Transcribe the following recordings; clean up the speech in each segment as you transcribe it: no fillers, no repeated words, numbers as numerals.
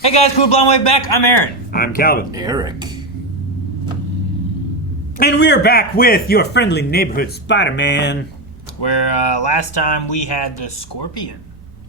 Hey guys, Poop Long Way Back. I'm Aaron. I'm Calvin. Eric. And we're back with your friendly neighborhood Spider-Man. Where last time we had the Scorpion.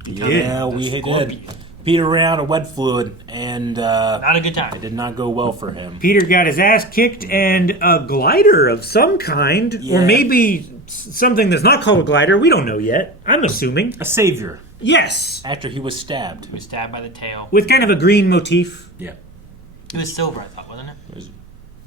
Yeah, we did. Peter ran out of wet fluid, and Not a good time. it did not go well for him. Peter got his ass kicked, and a glider of some kind, or Yeah. maybe something that's not called a glider, we don't know yet. I'm assuming. A savior, Yes, after he was stabbed. He was stabbed by the tail. with kind of a green motif. Yeah. It was silver, I thought, wasn't it?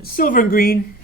Silver and green.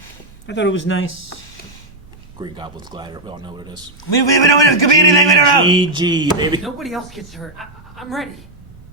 I thought it was nice. Green Goblin's glider. We all know what it is. We don't know. It could be anything. We don't know. GG, baby. Nobody else gets hurt. I'm ready.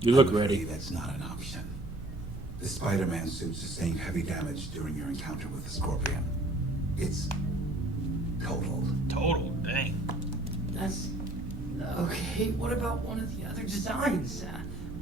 You look ready. That's not an option. The Spider-Man suit sustained heavy damage during your encounter with the Scorpion. It's totaled. Total. Dang. That's okay. What about one of the other designs?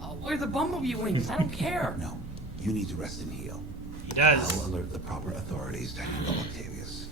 I'll wear the bumblebee wings. I don't care. No, you need to rest and heal. He does. I'll alert the proper authorities to handle Octavius.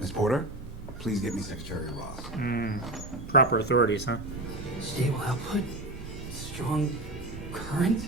Miss Porter, please get me Secretary Ross. Proper authorities, huh? Stable output, strong current.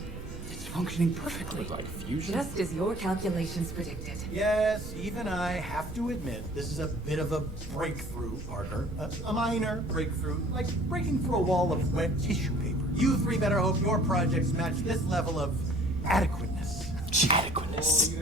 It's functioning perfectly. Like fusion. Just as your calculations predicted. Yes, even I have to admit, this is a bit of a breakthrough, partner. A minor breakthrough, like breaking through a wall of wet tissue paper. You three better hope your projects match this level of adequateness. Adequateness.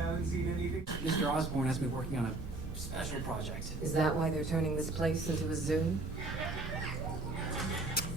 Mr. Osborn has me working on a special project. Is that why they're turning this place into a zoo?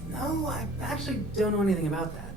No, I actually don't know anything about that.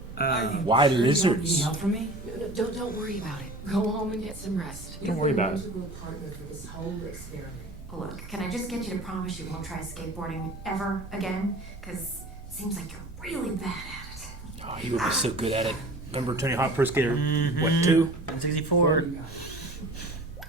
Why Sure you don't need lizards? any help from me? No, don't worry about it. Go home and get some rest. Don't worry about it. You're an integral partner for this whole experiment. Look, can I just get you to promise you won't try skateboarding ever again? Because it seems like you're really bad at it. Oh, he would be so good at it. Remember Tony Hawk Pro Skater, what, 2? 64.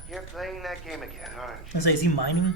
You're playing that game again, aren't you? I say, is he mining?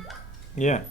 Yeah.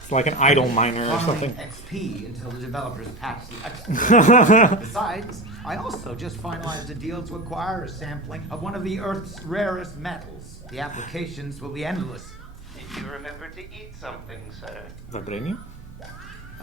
It's like an idle miner or something. XP until the developers patch the exploit. Besides, I also just finalized a deal to acquire a sampling of one of the Earth's rarest metals. The applications will be endless. Did you remember to eat something, sir? Vibranium?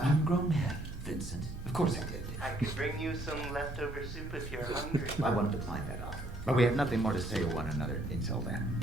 I'm a grown man, Vincent. Of course I did. I could bring you some leftover soup if you're hungry. I won't decline that offer. But we have nothing more to say to one another until then.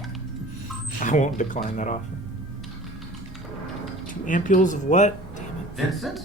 I won't decline that offer. 2 ampules of what? Damn it. Vincent?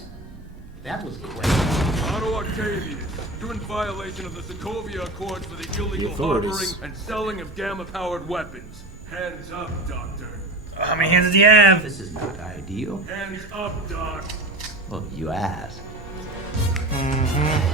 That was quick. Otto Octavius, you're in violation of the Sokovia Accords for the illegal authorities. harboring and selling of gamma-powered weapons. Hands up, Doctor. How many hands does he have? This is not ideal. Hands up, Doc. Well, you asked.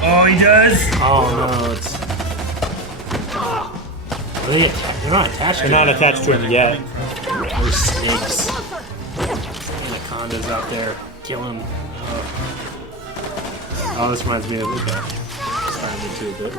Oh, he does? Oh, no, it's... They're not attached to They're not him. attached to him yet. There's snakes. Anacondas out there killing. Oh, this reminds me of Spider-Man 2 a bit.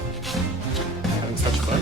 Having such fun.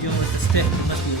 Dealing with the stick. He must be.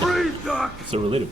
Freeze, Doc! So relatable.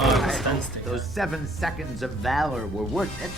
Oh, the stun stick. Those 7 seconds of valor were worth it.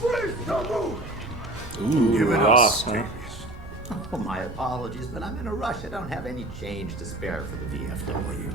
Freeze! Don't move! Ooh, Give it up, lost, huh? Octavius. Oh, my apologies, but I'm in a rush. I don't have any change to spare for the VFW.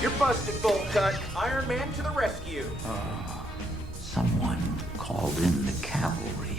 You're busted, Bolt Cut. Iron Man to the rescue. Someone called in the cavalry.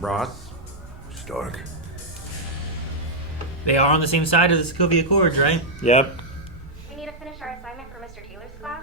Ross? Stark? They are on the same side of the Sokovia Accords, right? Yep. We need to finish our assignment for Mr. Taylor's class.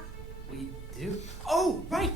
We do? Oh, right.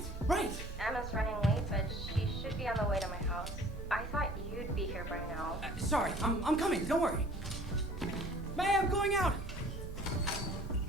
Emma's running late, but she should be on the way to my house. I thought you'd be here by now. Sorry, I'm coming. Don't worry. Ma'am, going out.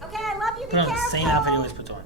Okay, I love you. Be Put on the careful. same outfit he always puts on.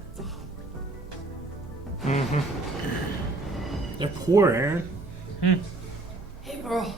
They're poor, Aaron. Hey, girl.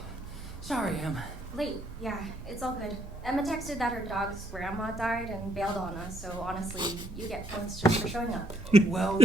Sorry, Em. Late. Yeah, it's all good. Emma texted that her dog's grandma died and bailed on us, so honestly, you get points just for showing up. Well,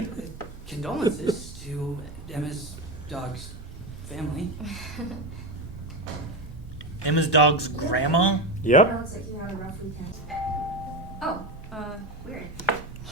condolences to Emma's dog's family. Emma's dog's grandma? Yep. Looks like you had a rough weekend. Oh, weird.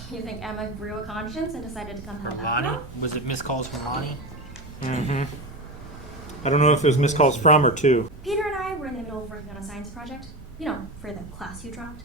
You think Emma grew a conscience and decided to come help out? Lonnie? Was it missed calls from Lonnie? Mm-hmm. I don't know if it was missed calls from or to. Peter and I were in the middle of working on a science project. You know, for the class you dropped.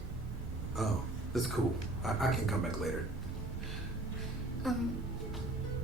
Oh, that's cool. I can come back later.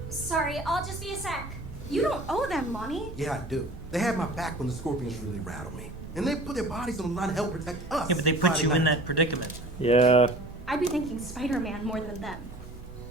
Sorry, I'll just be a sec. You don't owe them, Lonnie. Yeah, I do. They had my back when the Scorpions really rattled me. And they put their bodies on the line to help protect us. Yeah, but they put you in that predicament. Yeah. I'd be thinking Spider-Man more than them.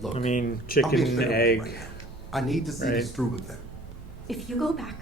Look, I mean, I'm chicken, being straight up egg. right now. I need to see Right. this through with them. If you go back,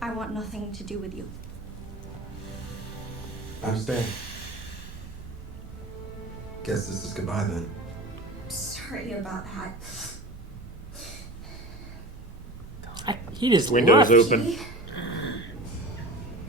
I want nothing to do with you. I understand. Guess this is goodbye then. Sorry about that. He just Windows left. open.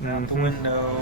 Out the window.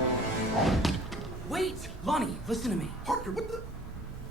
Wait, Lonnie, listen to me. Parker, what the?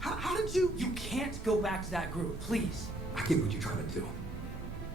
How did you? You can't go back to that group, please. I get what you're trying to do.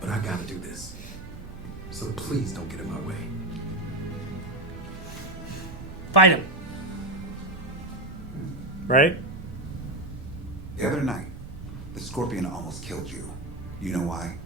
But I gotta do this. So please don't get in my way. Fight him. Right? The other night, the Scorpion almost killed you. You know why?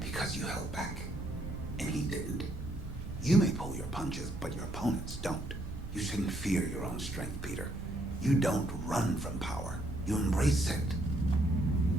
Because you held back, and he didn't. You may pull your punches, but your opponents don't. You shouldn't fear your own strength, Peter. You don't run from power. You embrace it.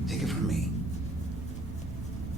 Take it from me.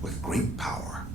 With great power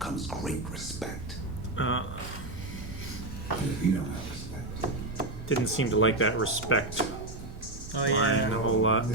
comes great respect. If you don't have respect, Didn't seem to like that respect line a whole lot.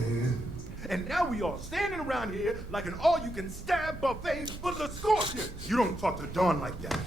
And now we all standing around here like an all-you-can-stab buffet for the Scorpion. You don't talk to Dawn like that.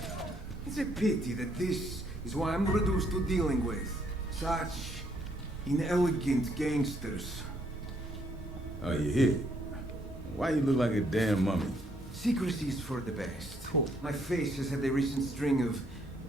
It's a pity that this is what I'm reduced to dealing with. Such inelegant gangsters. Oh, you here? Why you look like a damn mummy? Secrecy is for the best. My face has had a recent string of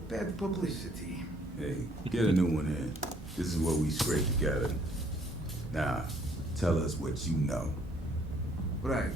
bad publicity. Hey, get a new one in. This is what we scraped together. Now, tell us what you know. Right.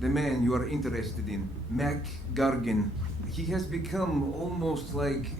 The man you are interested in, Mac Gargan, he has become almost like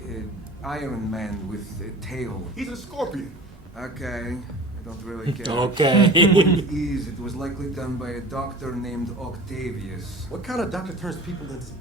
Iron Man with a tail. He's a Scorpion. Okay, I don't really care. Okay. What it is, it was likely done by a doctor named Octavius. What kind of doctor turns people into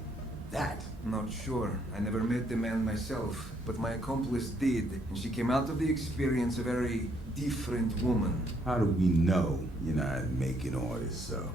that? Not sure. I never met the man myself, but my accomplice did, and she came out of the experience a very different woman. How do we know you're not making all this stuff?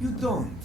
You don't.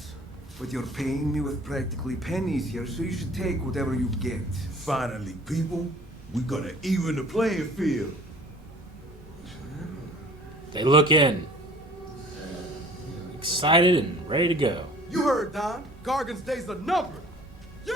But you're paying me with practically pennies here, so you should take whatever you get. Finally, people, we're gonna even the playing field. They look in. Excited and ready to go. You heard, Don. Gargan's days are numbered. Yeah!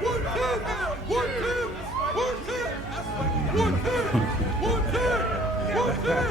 One ten! One ten! One ten! One ten! One ten! One ten!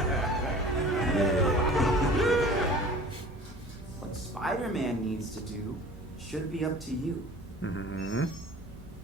What Spider-Man needs to do should be up to you. Mm-hmm.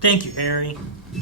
Thank you, Harry.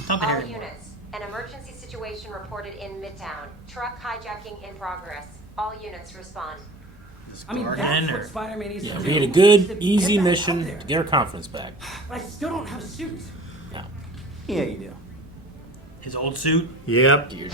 Talk to All Harry. units. An emergency situation reported in Midtown. Truck hijacking in progress. All units respond. I mean, Gargan that's or- what Spider-Man needs Yeah, to we do. had a good, Get easy back out mission there. to get our conference back. But I still don't have a suit. No. Yeah, you do. His old suit? Yep. You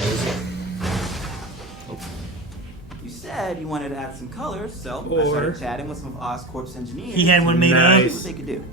said you wanted to add some color, so I started chatting with some of Oscorp's engineers. He had one made up. See what they could do.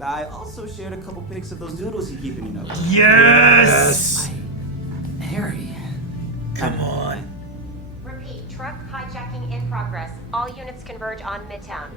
I also shared a couple pics of those doodles you keep in your notes. Yes! Harry. Come on. Repeat. Truck hijacking in progress. All units converge on Midtown.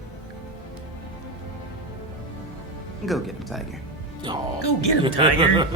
Go get him, Tiger. Oh. Go get him, Tiger.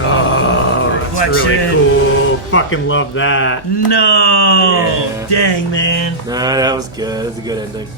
Oh, that's really cool. Fucking love that. No! Yeah. Dang, man. No, that was good. That's a good ending.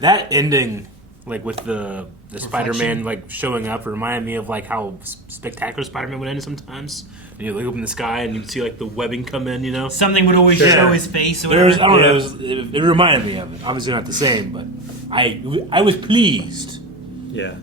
That ending, like with the Spider-Man like showing up, reminded me of like how spectacular Spider-Man would end sometimes. And you look up in the sky and you'd see like the webbing come in, you know. Something would always show his face or There was, whatever. I don't know. It reminded me of it. Obviously not the same, but I was pleased. Yeah.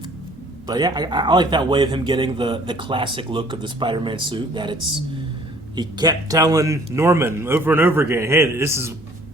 But yeah, I like that way of him getting the classic look of the Spider-Man suit. That he kept telling Norman over and over again, "Hey, this is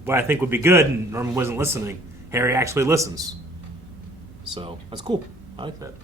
what I think would be good, and Norman wasn't listening. Harry actually listens. So that's cool. I like that.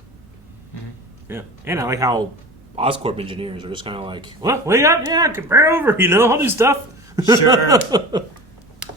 Yeah. And I like how Oscorp engineers are just kind of like, what do you got? Yeah, compare over, I'll do stuff. Sure.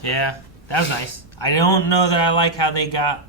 Yeah, that was nice. I don't know that I like how they got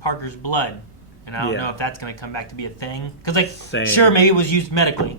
Parker's blood. And I don't know if that's going to come back to be a thing. Because, sure, maybe it was used medically.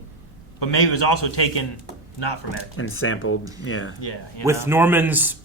But maybe it was also taken not for medically. And sampled, yeah. Yeah. With Norman's,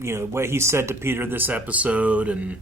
what he said to Peter this episode and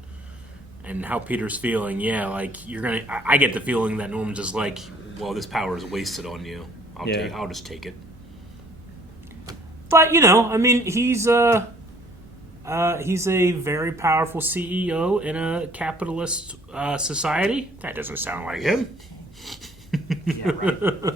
how Peter's feeling, you're going to... I get the feeling that Norman's just like, well, this power is wasted on you. I'll just take it. But, he's a very powerful CEO in a capitalist society. That doesn't sound like him. Yeah, right.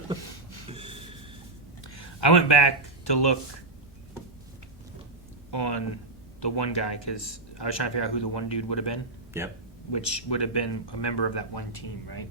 I went back to look on the one guy because I was trying to figure out who the one dude would have been. Yep. Which would have been a member of that one team, right?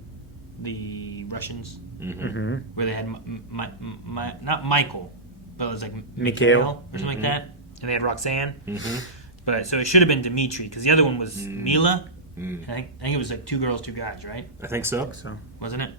The Russians. Mm-hmm. Where they had not Michael, but it was like Mikhail or something like that. And they had Roxanne. Mm-hmm. But so it should have been Dimitri because the other one was Mila. I think it was like 2 girls, 2 guys, right? I think so. Wasn't it?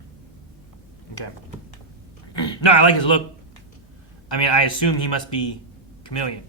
Okay. No, I like his look. I assume he must be Chameleon.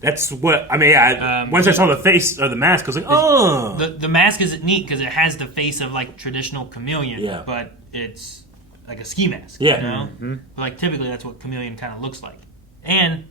That's what once I saw the face of the mask, I was like, oh. The mask is neat because it has the face of like traditional Chameleon, yeah. But it's like a ski mask. Yeah. Mm-hmm. But like typically that's what Chameleon kind of looks like, and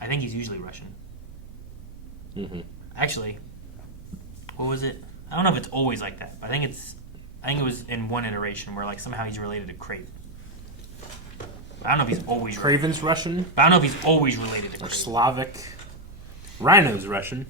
I think he's usually Russian. Mm-hmm. Actually, what was it? I don't know if it's always like that. But I think it was in one iteration where like somehow he's related to Craven. I don't know if he's always Craven's Russian. But I don't know if he's always related to Craven. Or Slavic. Rhino's Russian.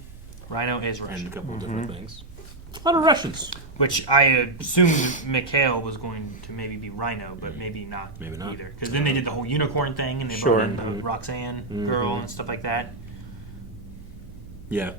Rhino is Russian. And a couple of different things. A lot of Russians. Which I assumed Mikhail was going to maybe be Rhino, but maybe not. Maybe not. Either. Because then they did the whole unicorn thing, and they brought in the Roxanne girl and stuff like that. Yeah.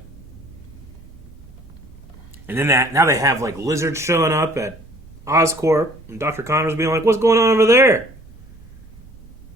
And then now they have like lizards showing up at Oscorp, and Dr. Connors being like, what's going on over there?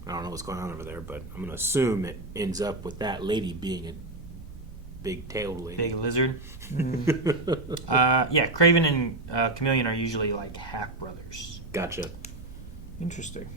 I don't know what's going on over there, but I'm going to assume it ends up with that lady being a big-tailed lady. Big lizard. Yeah, Craven and Chameleon are usually like half-brothers. Gotcha. Interesting.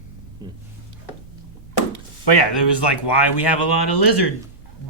But yeah, there was like why we have a lot of lizard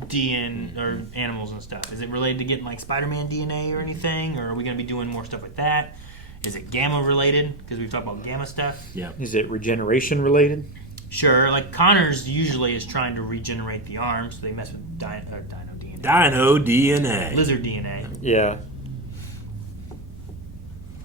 DNA or animals and stuff. Is it related to getting like Spider-Man DNA or anything? Or are we going to be doing more stuff with that? Is it gamma related? Because we've talked about gamma stuff. Yeah. Is it regeneration related? Sure. Like Connors usually is trying to regenerate the arm, so they mess with dino DNA. Dino DNA. Lizard DNA. Yeah.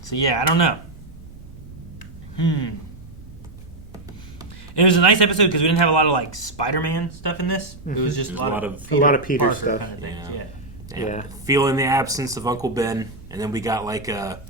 So yeah, I don't know. It was a nice episode because we didn't have a lot of like Spider-Man stuff in this. It was just a lot of Peter Parker stuff. kind of things. Yeah. Feeling the absence of Uncle Ben, and then we got like a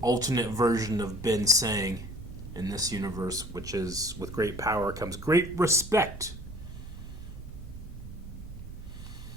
alternate version of Ben saying in this universe, which is with great power comes great respect.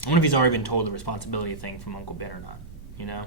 I wonder if he's already been told the responsibility thing from Uncle Ben or not. You know?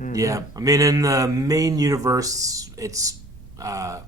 Mm-hmm. Yeah, I mean in the main universe, it's Aunt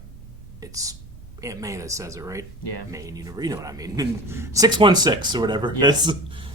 May that says it, right? Yeah. Main universe, you know what I mean? 616 or whatever. Yeah.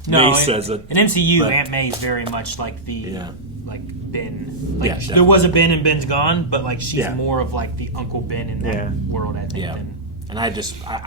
May says it. In MCU, but Aunt May is very much like the like Ben. Like Yeah, there was a Ben and Ben's gone, but like she's Yeah. more of like the Uncle Ben in that world, I think. Yeah. Than, And I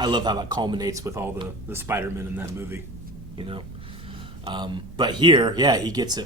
love how that culminates with all the Spider-Man in that movie, you know. But here, he gets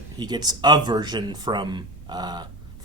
a version from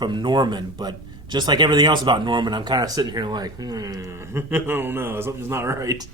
Norman, but just like everything else about Norman, I'm kind of sitting here like, I don't know, something's not right.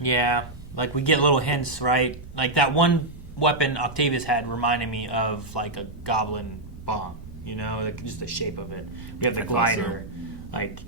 Yeah, like we get little hints, right? Like that one weapon Octavius had reminded me of like a goblin bomb, you know, like just the shape of it. We have the glider. Like,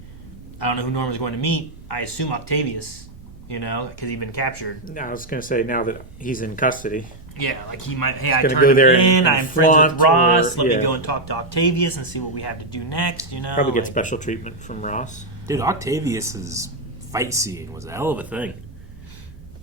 I don't know who Norman's going to meet. I assume Octavius, you know, because he'd been captured. No, I was going to say now that he's in custody. Yeah, like he might. Hey, I gonna turned go there in. and I'm friends with Ross. Let me yeah. go and talk to Octavius and see what we have to do next. You know, Probably get like, special treatment from Ross. Dude, Octavius's fight scene was a hell of a thing.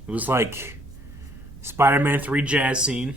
It was like Spider-Man 3 jazz scene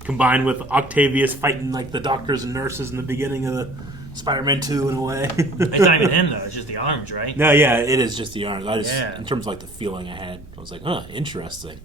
combined with Octavius fighting like the doctors and nurses in the beginning of the Spider-Man 2 in a way. It's not even him though; it's just the arms, right? No, yeah, it is just the arms. I just, Yeah. in terms of like the feeling I had, I was like, huh, interesting.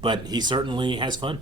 but he certainly has fun.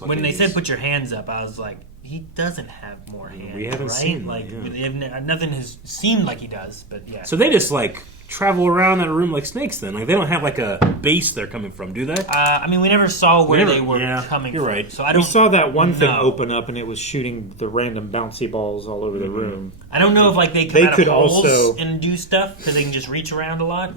When they said put your hands up, I was like, he doesn't have more hands. We haven't right? seen like yeah. nothing has seemed like he does, but yeah. So they just like travel around that room like snakes. Then like they don't have like a base they're coming from, do they? I mean, we never saw where they were coming you're from. right. So I don't. We saw that one thing know. open up, and it was shooting the random bouncy balls all over the room. I don't know if like they come out of holes and do stuff because they can just reach around a lot,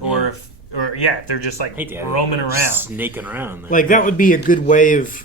or if they're just like roaming around, snaking around. There. Like that would be a good way of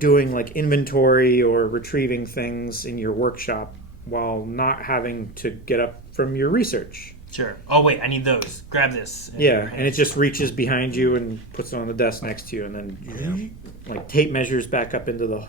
doing like inventory or retrieving things in your workshop while not having to get up from your research. Sure. Oh wait, I need those. Grab this. Yeah, and it just reaches behind you and puts it on the desk next to you, and then like tape measures back up into the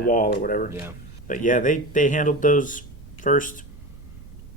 wall or whatever. Yeah. But yeah, they handled those first.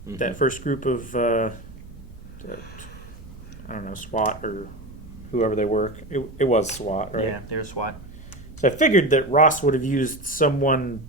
That first group of I don't know, SWAT or whoever they were. It was SWAT, right? Yeah, they were SWAT. So I figured that Ross would have used someone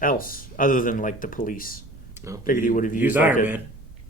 else other than like the police. No. Figured he would have used Iron like Man.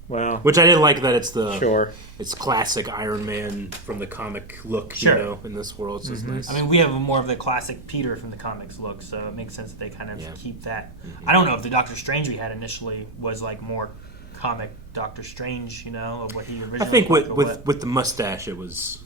Well, which I did like that it's it's classic Iron Man from the comic look, Sure. you know, in this world. So it's nice. I mean, we have more of the classic Peter from the comics look, so it makes sense that they kind of keep that. I don't know if the Doctor Strange we had initially was like more comic Doctor Strange, you know, of what he originally. I think looked with the mustache, it was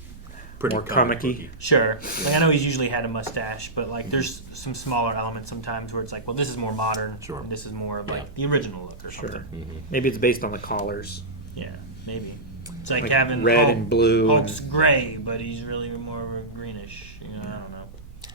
pretty more comic-y. Sure. Like, I know he's usually had a mustache, but like there's some smaller elements sometimes where it's like, well, this is more modern. Sure. And this is more of like the original look or something. Maybe it's based on the collars. Yeah, maybe. It's like, Like having red Hulk, and blue Hulk's gray, but he's really more of a greenish. You know, I don't know.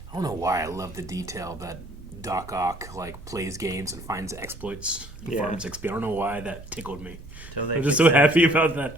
I don't know why I love the detail that Doc Ock like plays games and finds exploits before XP. I don't know why that tickled me. I'm just so happy about that.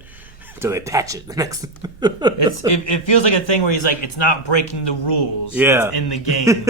Until they patch it the next. It feels like a thing where he's like, it's not breaking the rules. Yeah. It's in the game.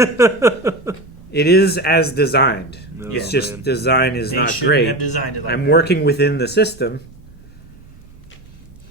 It is as designed. No, it's just design is They not shouldn't great. have designed it like I'm that. working within the system.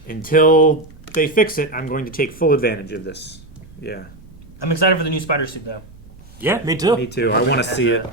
Until they fix it, I'm going to take full advantage of this. Yeah. I'm excited for the new spider suit, though. Yeah, me too. Me too. I want to see it.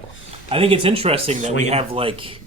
I think it's interesting that we Swinging. have like,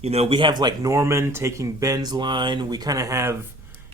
you know, we have like Norman taking Ben's line. We kind of have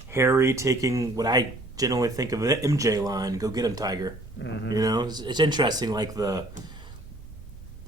Harry taking what I generally think of an MJ line. Go get him, Tiger. Mhm. You know, it's interesting. Like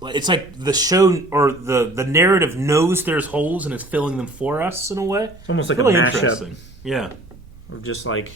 it's like the show or the narrative knows there's holes and is filling them for us in a way. It's almost like really a mashup. interesting. Yeah. Or just like,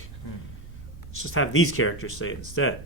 let's just have these characters say it instead.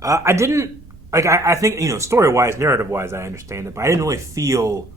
I didn't like. I think, you know, story wise, narrative wise, I understand it, but I didn't really feel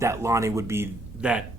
that Lonnie would be that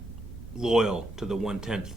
loyal to the 1/10th.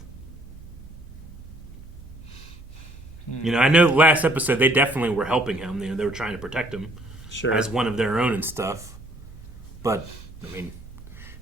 You know, I know last episode they definitely were helping him. You know, they were trying to protect him as one of their own and stuff. But I mean,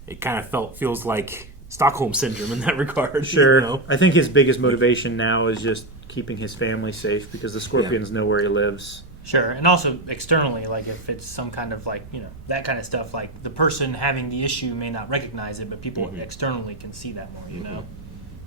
it kind of feels like Stockholm syndrome in that regard. Sure. You know? I think his biggest motivation now is just keeping his family safe because the Scorpions know where he lives. Sure, and also externally, like if it's some kind of like, you know, that kind of stuff, like the person having the issue may not recognize it, but people externally can see that more, you know?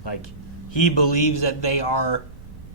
Like he believes that they are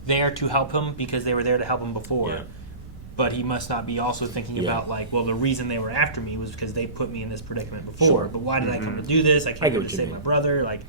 there to help him because they were there to help him before. But he must not be also thinking about like, well, the reason they were after me was because they put me in this predicament before. Sure. But why did I come to do this? I I came get here what to you save mean. my brother. Like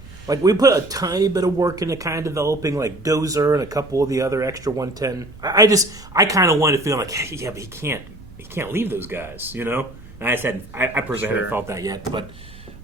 we put a tiny bit of work into kind of developing like Dozer and a couple of the other extra 110. I kind of wanted to feel like, hey, yeah, but he can't leave those guys, you know. And I personally haven't felt that yet, but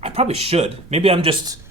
I probably should. Maybe I'm just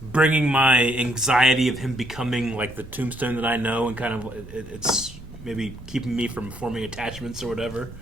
bringing my anxiety of him becoming like the Tombstone that I know, and kind of it's maybe keeping me from forming attachments or whatever.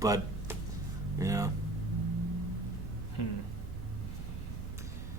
But yeah.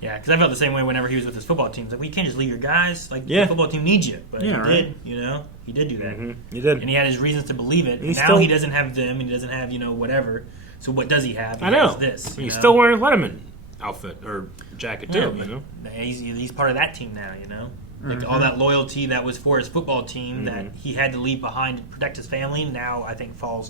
Yeah, because I felt the same way whenever he was with his football teams. Like, well, you can't just leave your guys. Like, Yeah. the football team needs you. But Yeah, he right. did, you know? He did do that. He did. And he had his reasons to believe it. And he's Now still- he doesn't have them, and he doesn't have, you know, whatever. So what does he have? He I know. has this. you He's know? still wearing Letterman outfit or jacket too. Yeah, You know. but he's part of that team now, you know? Like, Mhm. all that loyalty that was for his football team that Mhm. he had to leave behind to protect his family, now I think falls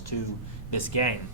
to this gang.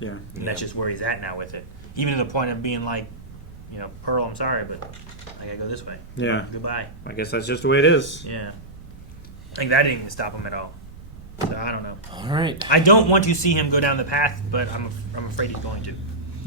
Yeah. And that's just where he's at now with it. Even to the point of being like, you know, Pearl, I'm sorry, but I gotta go this way. Yeah. Goodbye. I guess that's just the way it is. Yeah. I think that didn't even stop him at all. So I don't know. All right. I don't want to see him go down the path, but I'm afraid he's going to.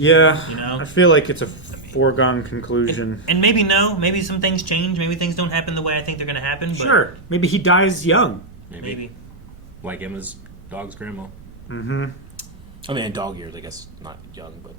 Yeah, You know? I feel like it's a foregone conclusion. And maybe maybe some things change. Maybe things don't happen the way I think they're going to happen. But Sure, maybe he dies young. Maybe. Like Emma's dog's grandma. Mm-hmm. I mean, in dog years, I guess. Not young, but...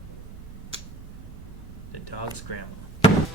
The dog's grandma.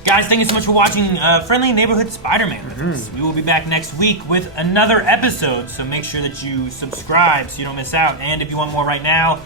Guys, thank you so much for watching Friendly Neighborhood Spider-Man with us. We will be back next week with another episode, so make sure that you subscribe so you don't miss out. And if you want more right now,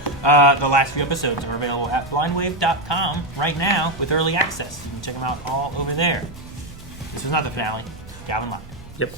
the last few episodes are available at blindwave.com right now with early access. You can check them out all over there. This was not the finale. Gavin Lock. Yep.